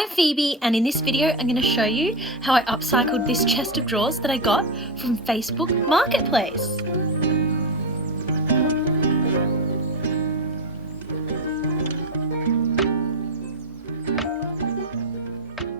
I'm Phoebe, and in this video I'm going to show you how I upcycled this chest of drawers that I got from Facebook Marketplace.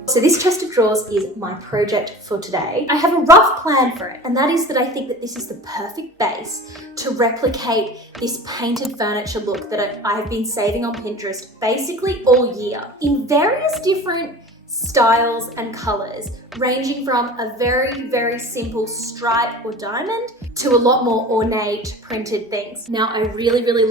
So this chest of drawers is my project for today. I have a rough plan for it, and that is that I think that this is the perfect base to replicate this painted furniture look that I have been saving on Pinterest basically all year in various different styles and colors, ranging from a very, very simple stripe or diamond to a lot more ornate printed things. Now, I really, really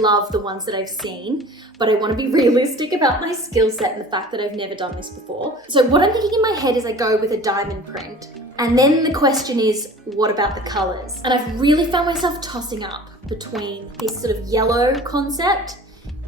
love the ones that I've seen, but I want to be realistic about my skill set and the fact that I've never done this before. So what I'm thinking in my head is I go with a diamond print. And then the question is, what about the colors? And I've really found myself tossing up between this sort of yellow concept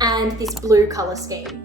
and this blue color scheme.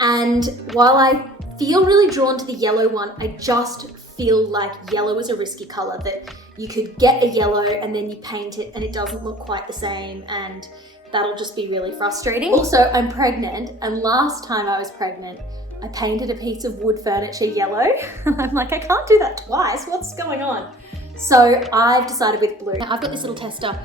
And while I feel really drawn to the yellow one, I just feel like yellow is a risky color, that you could get a yellow and then you paint it and it doesn't look quite the same, and that'll just be really frustrating. Also, I'm pregnant, and last time I was pregnant, I painted a piece of wood furniture yellow. I'm like, I can't do that twice, what's going on? So I've decided with blue. Now, I've got this little tester.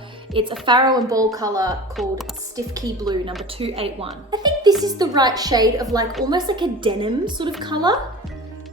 It's a Farrow and Ball color called Stiff Key Blue, number 281. I think this is the right shade of like almost like a denim sort of color,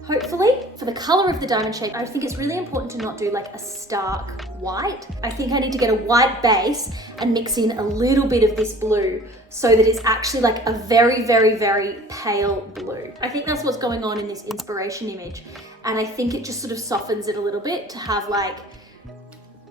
hopefully. For the color of the diamond shape, I think it's really important to not do like a stark white. I think I need to get a white base and mix in a little bit of this blue so that it's actually like a very, very, very pale blue. I think that's what's going on in this inspiration image. And I think it just sort of softens it a little bit to have like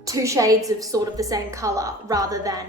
two shades of sort of the same color rather than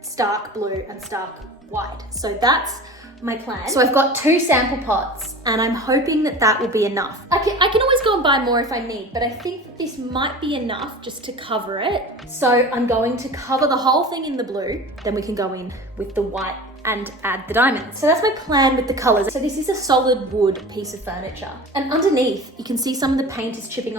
stark blue and stark white. So that's my plan. So I've got 2 sample pots and I'm hoping that that will be enough. I can always go and buy more if I need, but I think that this might be enough just to cover it. So I'm going to cover the whole thing in the blue, then we can go in with the white and add the diamonds. So that's my plan with the colors. So this is a solid wood piece of furniture. And underneath, you can see some of the paint is chipping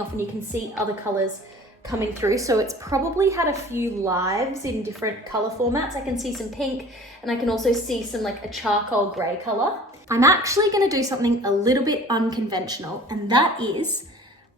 off and you can see other colors coming through. So it's probably had a few lives in different color formats. I can see some pink and I can also see some like a charcoal gray color. I'm actually going to do something a little bit unconventional, and that is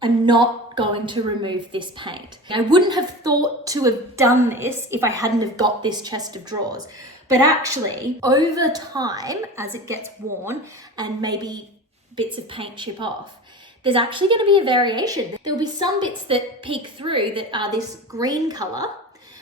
I'm not going to remove this paint. I wouldn't have thought to have done this if I hadn't have got this chest of drawers. But actually, over time, as it gets worn and maybe bits of paint chip off, there's actually going to be a variation. There'll be some bits that peek through that are this green color,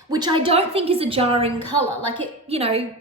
which I don't think is a jarring color. Like it, you know,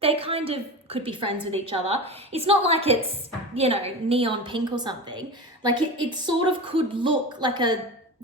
they kind of could be friends with each other. It's not like it's, you know, neon pink or something. Like it sort of could look like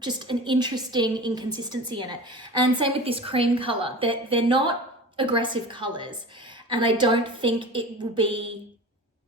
just an interesting inconsistency in it. And same with this cream color. They're not aggressive colors, and I don't think it will be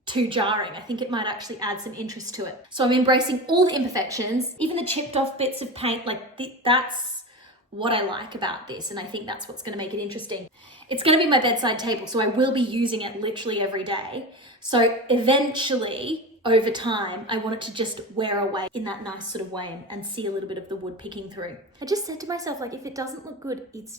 too jarring. I think it might actually add some interest to it. So I'm embracing all the imperfections, even the chipped off bits of paint. Like that's what I like about this, and I think that's what's going to make it interesting. It's going to be my bedside table, so I will be using it literally every day. So eventually, over time, I want it to just wear away in that nice sort of way and see a little bit of the wood peeking through. I just said to myself, like, if it doesn't look good, it's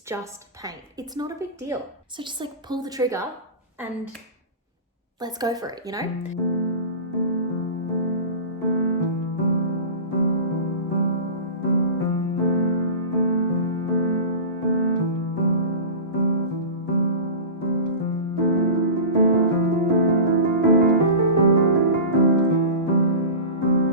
just paint. It's not a big deal. So just like pull the trigger and let's go for it, you know?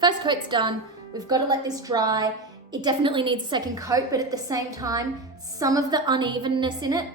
First coat's done. We've got to let this dry. It definitely needs a second coat, but at the same time, some of the unevenness in it,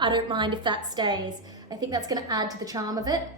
I don't mind if that stays. I think that's going to add to the charm of it.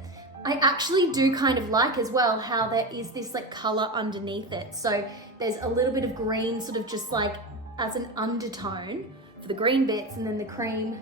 I actually do kind of like as well how there is this like color underneath it. So there's a little bit of green sort of just like as an undertone for the green bits, and then the cream.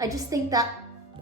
I think that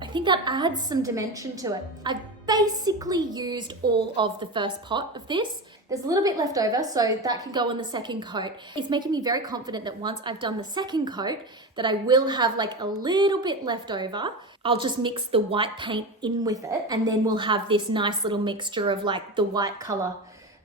adds some dimension to it. I've basically used all of the first pot of this. There's a little bit left over, so that can go on the second coat. It's making me very confident that once I've done the second coat, that I will have like a little bit left over. I'll just mix the white paint in with it, and then we'll have this nice little mixture of like the white color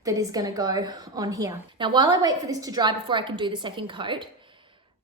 that is gonna go on here. Now, while I wait for this to dry before I can do the second coat,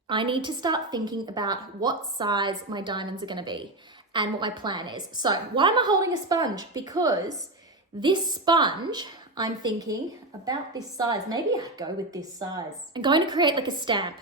I need to start thinking about what size my diamonds are gonna be and what my plan is. So why am I holding a sponge? Because this sponge, I'm thinking about this size. Maybe I'd go with this size. I'm going to create like a stamp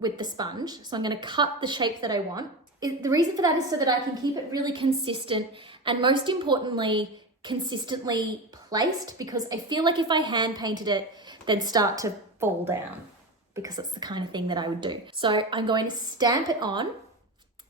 with the sponge. So I'm gonna cut the shape that I want. The reason for that is so that I can keep it really consistent and most importantly, consistently placed, because I feel like if I hand painted it, they'd start to fall down, because that's the kind of thing that I would do. So I'm going to stamp it on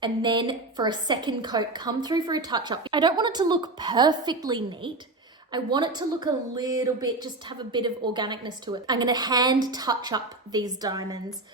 and then for a second coat, come through for a touch up. I don't want it to look perfectly neat. I want it to look a little bit, just have a bit of organicness to it. I'm gonna hand touch up these diamonds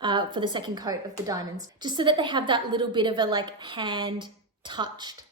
for the second coat of the diamonds, just so that they have that little bit of a like hand touched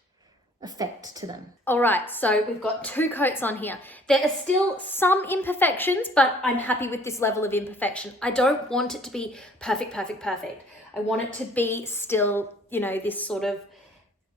effect to them. All right, so we've got 2 coats on here. There are still some imperfections, but I'm happy with this level of imperfection. I don't want it to be perfect, perfect, perfect. I want it to be still, you know, this sort of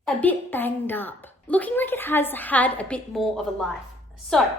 a bit banged up, looking like it has had a bit more of a life. So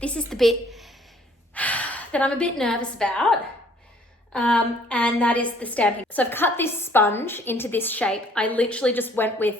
this is the bit that I'm a bit nervous about. And that is the stamping. So I've cut this sponge into this shape. I literally just went with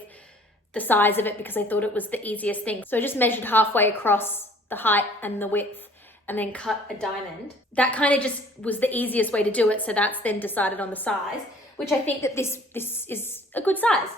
the size of it because I thought it was the easiest thing. So I just measured halfway across the height and the width and then cut a diamond. That kind of just was the easiest way to do it. So that's then decided on the size, which I think that this is a good size.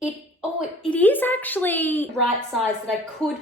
It is actually right size that I could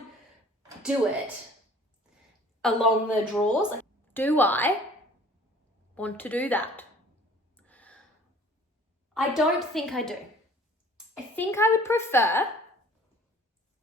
do it along the drawers. Do I want to do that? I don't think I do. I think I would prefer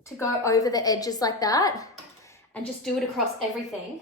to go over the edges like that and just do it across everything.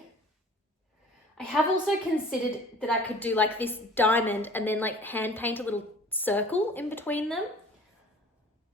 I have also considered that I could do like this diamond and then like hand paint a little circle in between them.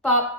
But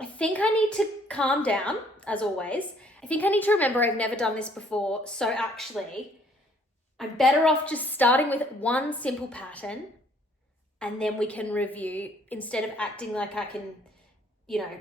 I think I need to calm down, as always. I think I need to remember I've never done this before. So actually, I'm better off just starting with one simple pattern and then we can review instead of acting like I can, you know,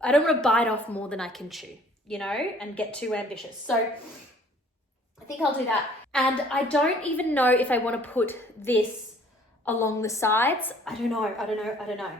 I don't want to bite off more than I can chew, you know, and get too ambitious. So I think I'll do that. And I don't even know if I want to put this along the sides. I don't know.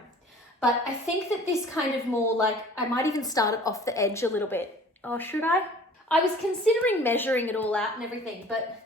But I think that this kind of more like, I might even start it off the edge a little bit. Oh, should I? I was considering measuring it all out and everything, but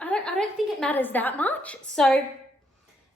I don't think it matters that much. So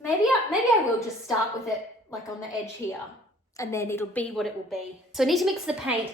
maybe I will just start with it like on the edge here and then it'll be what it will be. So I need to mix the paint.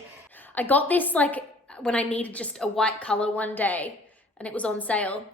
I got this like when I needed just a white color one day and it was on sale.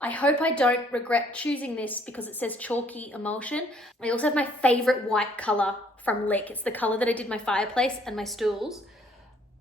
I hope I don't regret choosing this because it says chalky emulsion. I also have my favorite white color from Lick. It's the color that I did my fireplace and my stools.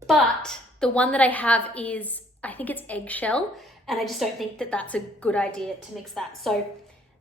But the one that I have is, I think it's eggshell, and I just don't think that that's a good idea to mix that. So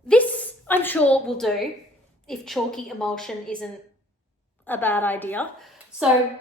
this I'm sure will do if chalky emulsion isn't a bad idea. So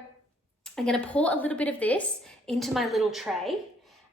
I'm gonna pour a little bit of this into my little tray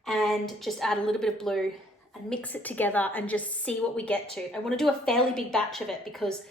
and just add a little bit of blue and mix it together and just see what we get to. I want to do a fairly big batch of it because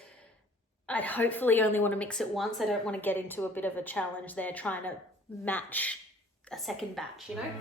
I'd hopefully only want to mix it once. I don't want to get into a bit of a challenge there trying to match a second batch, you know?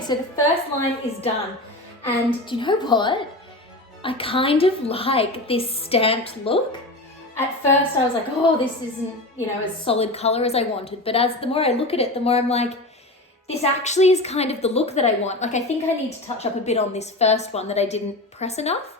So the first line is done, and do you know what? I kind of like this stamped look. At first I was like, oh, this isn't, you know, as solid color as I wanted, but the more I look at it, the more I'm like, this actually is kind of the look that I want. Like, I think I need to touch up a bit on this first one that I didn't press enough,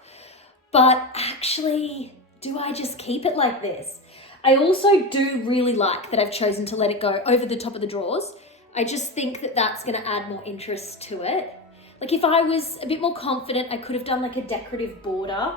but actually, do I just keep it like this? I also do really like that I've chosen to let it go over the top of the drawers. I just think that that's going to add more interest to it. Like if I was a bit more confident, I could have done like a decorative border,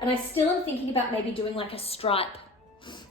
and I still am thinking about maybe doing like a stripe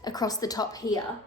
across the top here.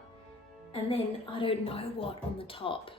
And then I don't know what on the top.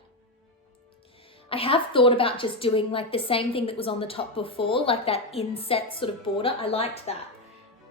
I have thought about just doing like the same thing that was on the top before, like that inset sort of border. I liked that.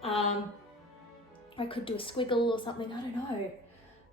I could do a squiggle or something, I don't know.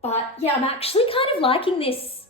But yeah, I'm actually kind of liking this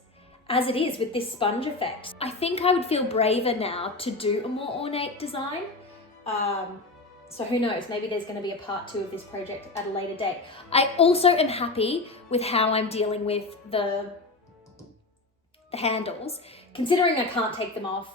as it is with this sponge effect. I think I would feel braver now to do a more ornate design. So who knows, maybe there's going to be a part 2 of this project at a later date. I also am happy with how I'm dealing with the handles. Considering I can't take them off,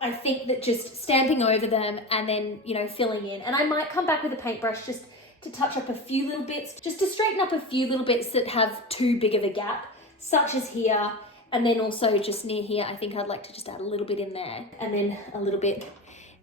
I think that just stamping over them and then, you know, filling in. And I might come back with a paintbrush just to touch up a few little bits, just to straighten up a few little bits that have too big of a gap, such as here. And then also just near here, I think I'd like to just add a little bit in there and then a little bit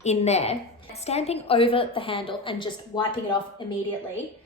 in there. Stamping over the handle and just wiping it off immediately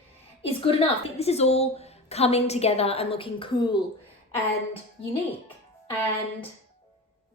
is good enough. I think this is all coming together and looking cool and unique and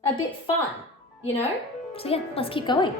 a bit fun, you know? So yeah, let's keep going.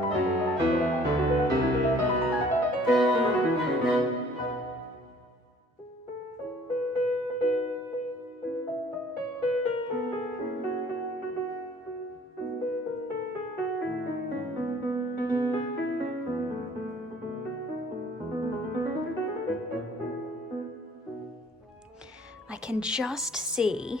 I can just see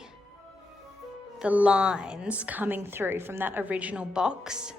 the lines coming through from that original box,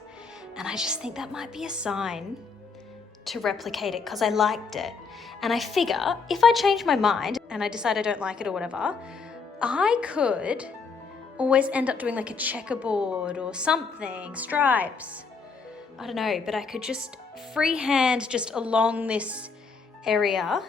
and I just think that might be a sign to replicate it because I liked it. And I figure if I change my mind and I decide I don't like it or whatever, I could always end up doing like a checkerboard or something, stripes. I don't know, but I could just freehand just along this area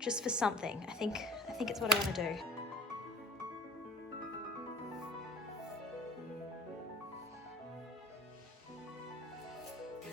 just for something. I think it's what I want to do.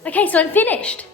Okay, so I'm finished.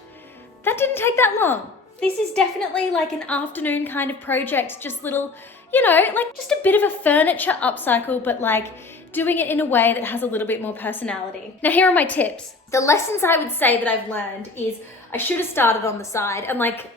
That didn't take that long. This is definitely like an afternoon kind of project, just little, you know, like just a bit of a furniture upcycle, but like doing it in a way that has a little bit more personality. Now here are my tips. The lessons I would say that I've learned is I should have started on the side, and like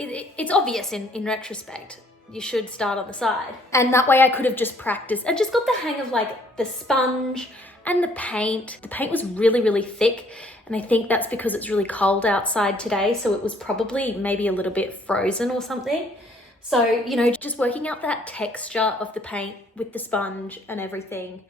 it's obvious in retrospect. You should start on the side. And that way I could have just practiced and just got the hang of like the sponge and the paint. The paint was really, really thick. And I think that's because it's really cold outside today. So it was probably maybe a little bit frozen or something. So, you know, just working out that texture of the paint with the sponge and everything.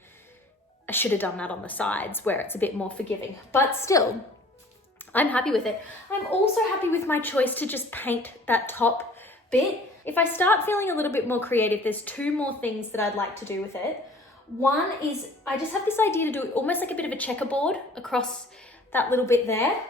I should have done that on the sides where it's a bit more forgiving, but still, I'm happy with it. I'm also happy with my choice to just paint that top bit. If I start feeling a little bit more creative, there's 2 more things that I'd like to do with it. One is I just have this idea to do almost like a bit of a checkerboard across that little bit there,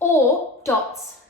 or dots.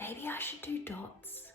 Maybe I should do dots.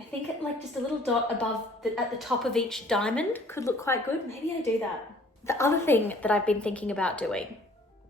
I think like just a little dot above at the top of each diamond could look quite good. Maybe I do that. The other thing that I've been thinking about doing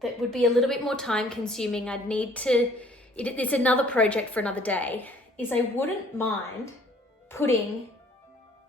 that would be a little bit more time consuming, I'd need to, it's another project for another day, is I wouldn't mind putting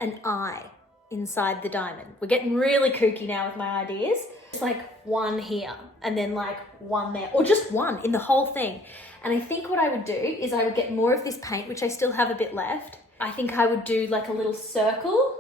an eye inside the diamond. We're getting really kooky now with my ideas. Just like one here and then like one there, or just one in the whole thing. And I think what I would do is I would get more of this paint, which I still have a bit left. I think I would do like a little circle,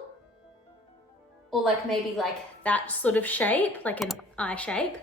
or like maybe like that sort of shape, like an eye shape,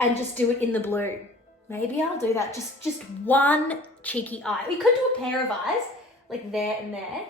and just do it in the blue. Maybe I'll do that, just one cheeky eye. We could do a pair of eyes, like there and there,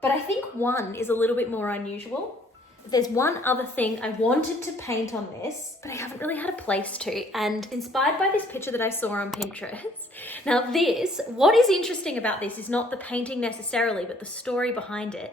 but I think one is a little bit more unusual. There's one other thing I wanted to paint on this, but I haven't really had a place to, and inspired by this picture that I saw on Pinterest. Now this, what is interesting about this is not the painting necessarily, but the story behind it.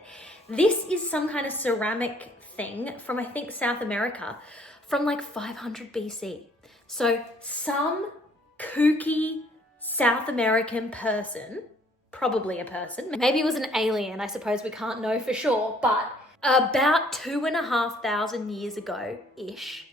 This is some kind of ceramic thing from, I think, South America, from like 500 BC. So some kooky South American person, probably a person, maybe it was an alien, I suppose we can't know for sure, but about 2,500 years ago-ish,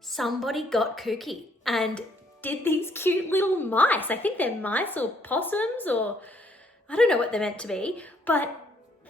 somebody got kooky and did these cute little mice. I think they're mice or possums, or I don't know what they're meant to be, but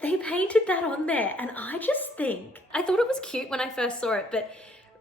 they painted that on there. And I just think, I thought it was cute when I first saw it, but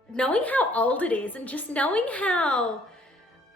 knowing how old it is and just knowing how,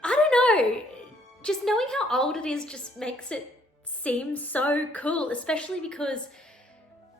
I don't know, just knowing how old it is just makes it seem so cool, especially because,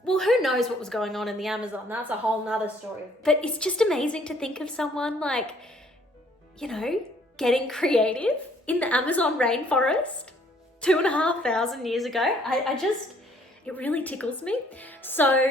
well, who knows what was going on in the Amazon? That's a whole nother story. But it's just amazing to think of someone like, you know, getting creative in the Amazon rainforest 2,500 years ago. It really tickles me. So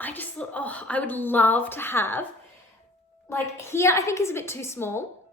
I just thought, oh, I would love to have, like here I think is a bit too small,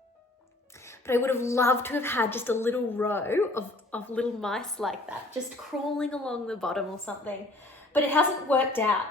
but I would have loved to have had just a little row of little mice like that, just crawling along the bottom or something. But it hasn't worked out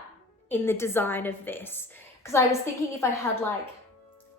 in the design of this, because I was thinking if I had like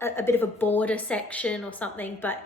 a bit of a border section or something, but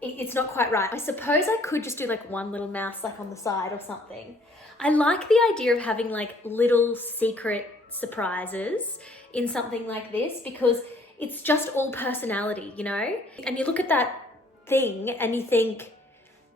it's not quite right. I suppose I could just do like one little mouse like on the side or something. I like the idea of having like little secret surprises in something like this, because it's just all personality, you know? And you look at that thing and you think,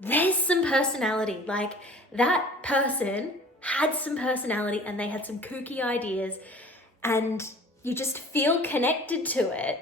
there's some personality. Like that person had some personality and they had some kooky ideas, and you just feel connected to it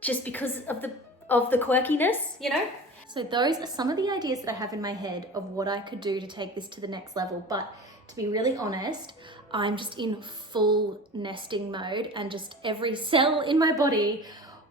just because of the quirkiness, you know? So those are some of the ideas that I have in my head of what I could do to take this to the next level. But to be really honest, I'm just in full nesting mode, and just every cell in my body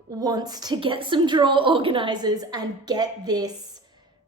wants to get some drawer organizers and get this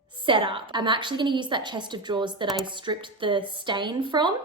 set up. I'm actually going to use that chest of drawers that I stripped the stain from.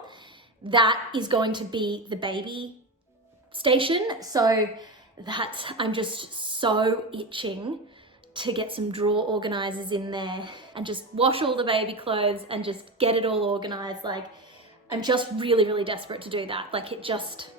That is going to be the baby station. So I'm just so itching to get some drawer organizers in there and just wash all the baby clothes and just get it all organized. Like, I'm just really, really desperate to do that. Like, it just,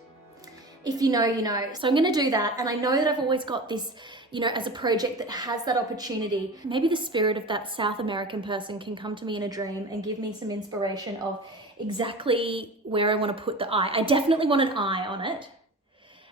if you know, you know. So I'm gonna do that. And I know that I've always got this, you know, as a project that has that opportunity. Maybe the spirit of that South American person can come to me in a dream and give me some inspiration of exactly where I want to put the eye. I definitely want an eye on it,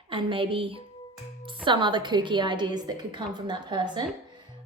and maybe some other kooky ideas that could come from that person.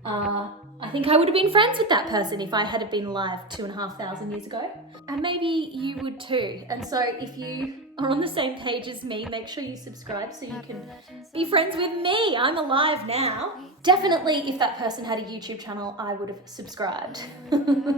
I think I would have been friends with that person if I had been alive 2,500 years ago. And maybe you would too. And so if you are on the same page as me, make sure you subscribe so you can be friends with me. I'm alive now. Definitely, if that person had a YouTube channel, I would have subscribed.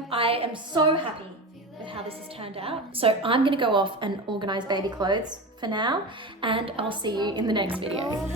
I am so happy with how this has turned out. So I'm gonna go off and organize baby clothes for now, and I'll see you in the next video.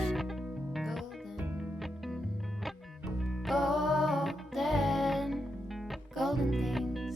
Golden things.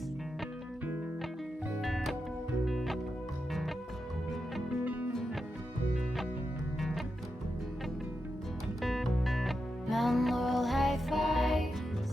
Mount Laurel high fives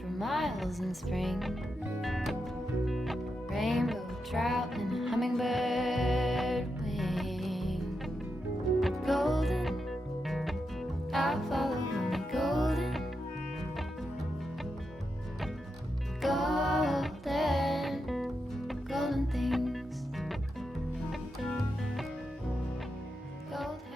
for miles in spring.